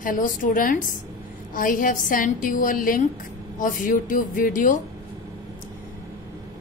Hello students, I have sent you a link of YouTube video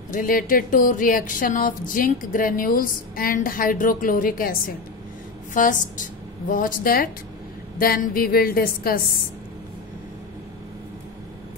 related to reaction of zinc granules and hydrochloric acid. First watch that, then we will discuss.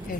Okay.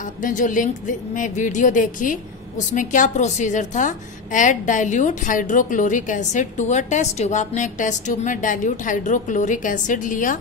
आपने जो link में video देखी उसमें क्या procedure था? Add dilute hydrochloric acid to a test tube. आपने एक test tube में डाइल्यूट हाइड्रोक्लोरिक एसिड लिया।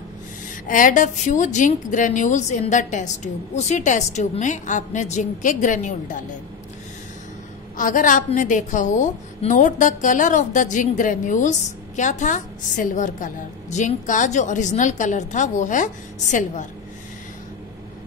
Add a few zinc granules in the test tube. उसी टेस्ट ट्यूब में आपने जिंक के ग्रेन्यूल डाले। अगर आपने देखा हो, note the colour of the zinc granules. क्या था? Silver colour. जिंक का जो ओरिजिनल कलर था वो है silver.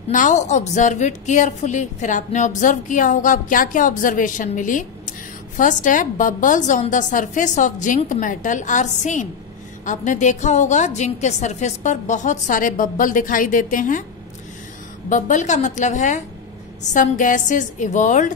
Now observe it carefully. फिर आपने ऑब्जर्व किया होगा। अब क्या क्या ऑब्जर्वेशन मिली? फर्स्ट है, bubbles on the surface of zinc metal are seen. आपने देखा होगा जिंक के सरफेस पर बहुत सारे बबल दिखाई देते हैं। बबल का मतलब है some gas is evolved.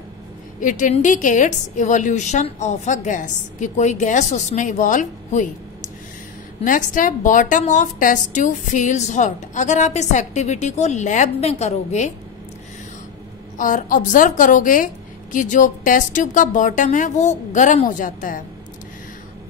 It indicates evolution of a gas, कि कोई गैस उसमें इवॉल्व हुई। नेक्स्ट है, bottom of test tube feels hot. अगर आप इस एक्टिविटी को लैब में करोगे और ऑब्जर्व करोगे कि जो टेस्ट ट्यूब का बॉटम है वो गर्म हो जाता है।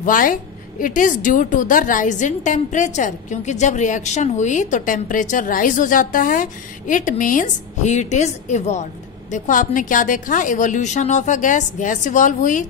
Why? It is due to the rise in temperature. क्योंकि जब रिएक्शन हुई तो टेम्परेचर राइज हो जाता है। It means heat is evolved. देखो आपने क्या देखा? Evolution of a gas, gas evolve हुई।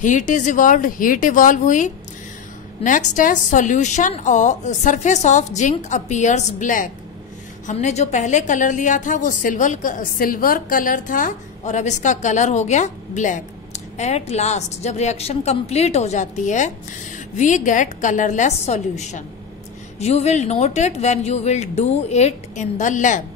Heat is evolved, heat evolve हुई। नेक्स्ट है, solution surface of zinc appears black. हमने जो पहले कलर लिया था वो सिल्वर कलर था और अब इसका कलर हो गया ब्लैक। एट लास्ट, जब रिएक्शन कंप्लीट हो जाती है, we get colourless solution. You will note it when you will do it in the lab.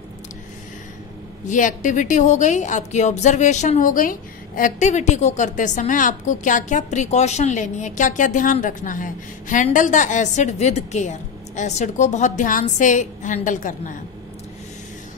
ये एक्टिविटी हो गई, आपकी ऑब्जर्वेशन हो गई। एक्टिविटी को करते समय आपको क्या क्या प्रिकॉशन लेनी है, क्या क्या ध्यान रखना है? Handle the acid with care. Acid को बहुत ध्यान से हैंडल करना है।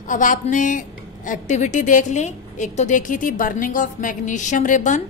अब आपने एक्टिविटी देख ली। एक तो देखी थी बर्निंग ऑफ मैग्नीशियम रिबन।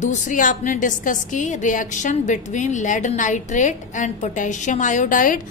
दूसरी आपने डिस्कस की reaction between lead nitrate and potassium iodide.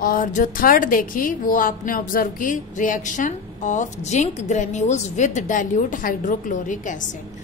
और जो थर्ड देखी वो आपने ऑब्जर्व की reaction of zinc granules with dilute hydrochloric acid.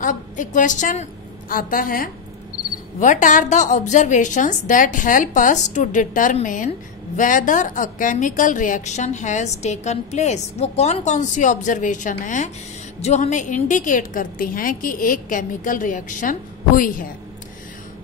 अब एक क्वेश्चन आता है, what are the observations that help us to determine whether a chemical reaction has taken place. वो कौन कौन सी ऑब्जर्वेशन है जो हमें इंडिकेट करती हैं कि एक केमिकल रिएक्शन हुई है?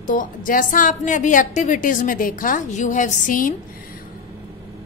तो जैसा आपने अभी एक्टिविटीज में देखा, you have seen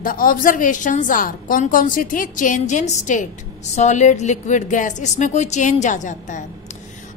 the observations are, कौन कौन सी थी? Change in state, solid, liquid, gas, इसमें कोई चेंज आ जाता है।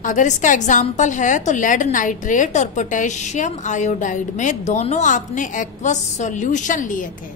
अगर इसका एग्जाम्पल है तो लेड नाइट्रेट और पोटेशियम आयोडाइड में दोनों आपने एक्वस सॉल्यूशन लिए थे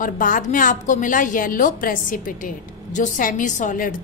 और बाद में आपको मिला येलो प्रेसिपिटेट जो सेमी सॉलिड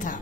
था।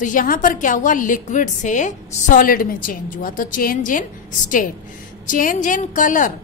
तो यहां पर क्या हुआ? लिक्विड से सॉलिड में चेंज हुआ। तो change in state. Change in colour,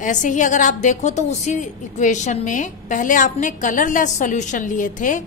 ऐसे ही अगर आप देखो तो उसी इक्वेशन में पहले आपने कलरलेस सॉल्यूशन लिए थे।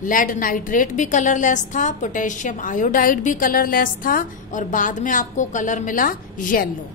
लेड नाइट्रेट भी कलरलेस था, पोटेशियम आयोडाइड भी कलरलेस था और बाद में आपको कलर मिला येलो।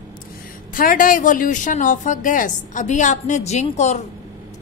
थर्ड है इवोल्यूशन ऑफ अ गैस। अभी आपने जिंक और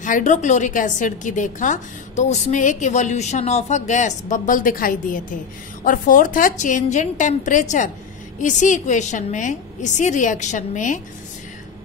हाइड्रोक्लोरिक एसिड की देखा तो उसमें एक evolution of a gas, bubble दिखाई दिए थे। और फोर्थ है चेंज इन टेम्परेचर। इसी इक्वेशन में, इसी रिएक्शन में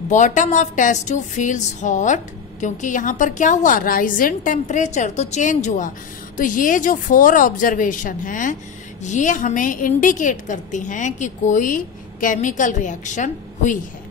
bottom of test tube feels hot, क्योंकि यहां पर क्या हुआ? राइज इन टेम्परेचर, तो चेंज हुआ। तो ये जो 4 ऑब्जर्वेशन हैं ये हमें इंडिकेट करती हैं कि कोई केमिकल रिएक्शन हुई है।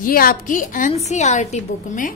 ये आपकी एनसीईआरटी बुक में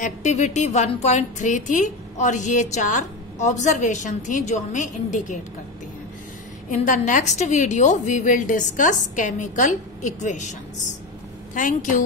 एक्टिविटी 1.3 थी और ये 4 ऑब्जर्वेशन थी जो हमें इंडिकेट करती हैं। In the next video we will discuss chemical equations. Thank you.